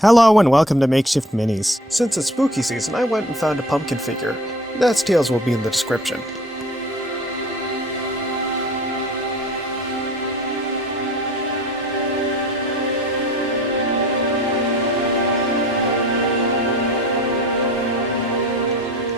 Hello and welcome to Makeshift Minis. Since it's spooky season, I went and found a pumpkin figure. That details will be in the description.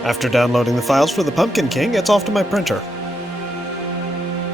After downloading the files for the Pumpkin King, it's off to my printer.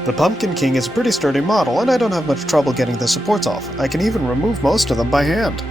The Pumpkin King is a pretty sturdy model, and I don't have much trouble getting the supports off. I can even remove most of them by hand.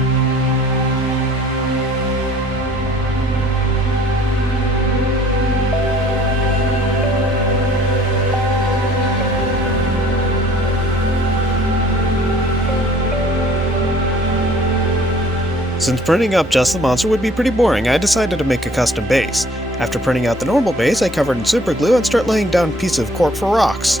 Since printing up just the monster would be pretty boring, I decided to make a custom base. After printing out the normal base, I covered in super glue and start laying down pieces of cork for rocks.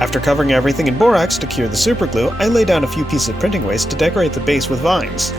After covering everything in borax to cure the superglue, I lay down a few pieces of printing waste to decorate the base with vines.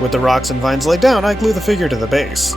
With the rocks and vines laid down, I glue the figure to the base.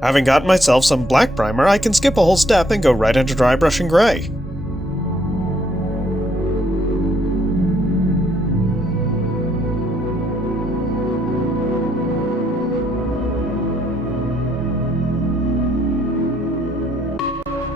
Having got myself some black primer, I can skip a whole step and go right into dry brushing gray.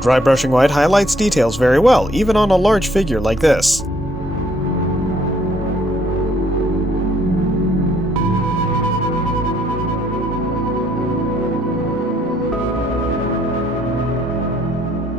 Dry brushing white highlights details very well, even on a large figure like this.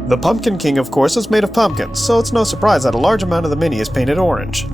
The Pumpkin King, of course, is made of pumpkins, so it's no surprise that a large amount of the mini is painted orange.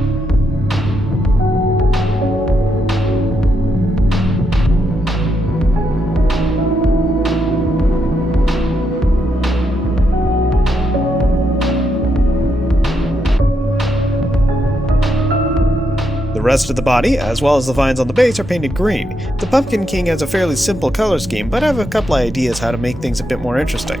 The rest of the body, as well as the vines on the base, are painted green. The Pumpkin King has a fairly simple color scheme, but I have a couple of ideas how to make things a bit more interesting.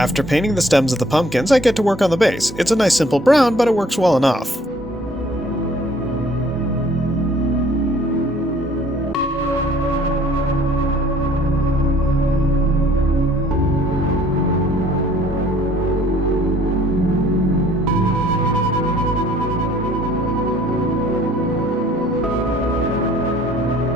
After painting the stems of the pumpkins, I get to work on the base. It's a nice simple brown, but it works well enough.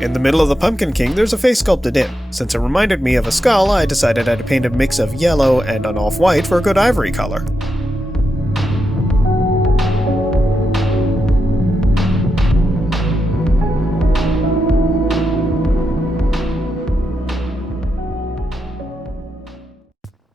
In the middle of the Pumpkin King, there's a face sculpted in. Since it reminded me of a skull, I decided I'd paint a mix of yellow and an off-white for a good ivory color.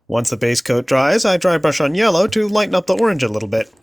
Once the base coat dries, I dry brush on yellow to lighten up the orange a little bit.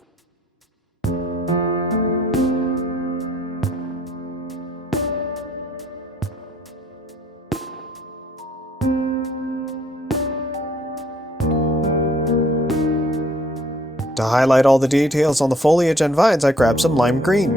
To highlight all the details on the foliage and vines, I grabbed some lime green.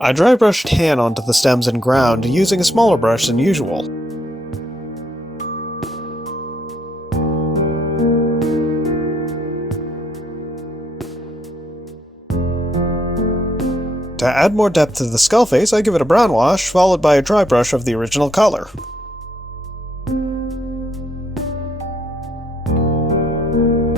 I dry brushed tan onto the stems and ground using a smaller brush than usual. To add more depth to the skull face, I give it a brown wash, followed by a dry brush of the original color.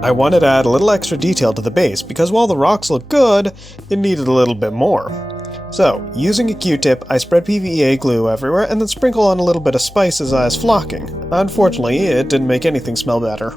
I wanted to add a little extra detail to the base because while the rocks look good, it needed a little bit more. So, using a Q-tip, I spread PVA glue everywhere and then sprinkle on a little bit of spice as I was flocking. Unfortunately, it didn't make anything smell better.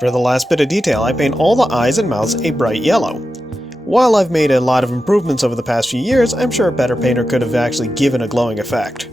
For the last bit of detail, I paint all the eyes and mouths a bright yellow. While I've made a lot of improvements over the past few years, I'm sure a better painter could have actually given a glowing effect.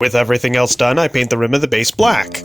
With everything else done, I paint the rim of the base black.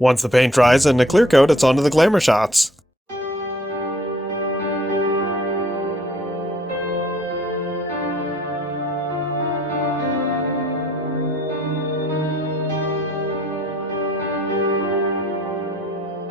Once the paint dries and a clear coat, it's onto the glamour shots.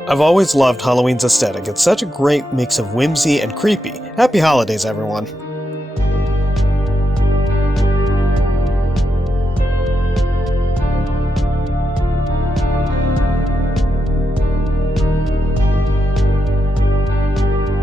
I've always loved Halloween's aesthetic. It's such a great mix of whimsy and creepy. Happy holidays, everyone.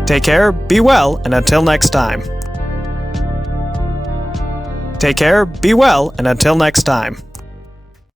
Take care, be well, and until next time. Take care, be well, and until next time.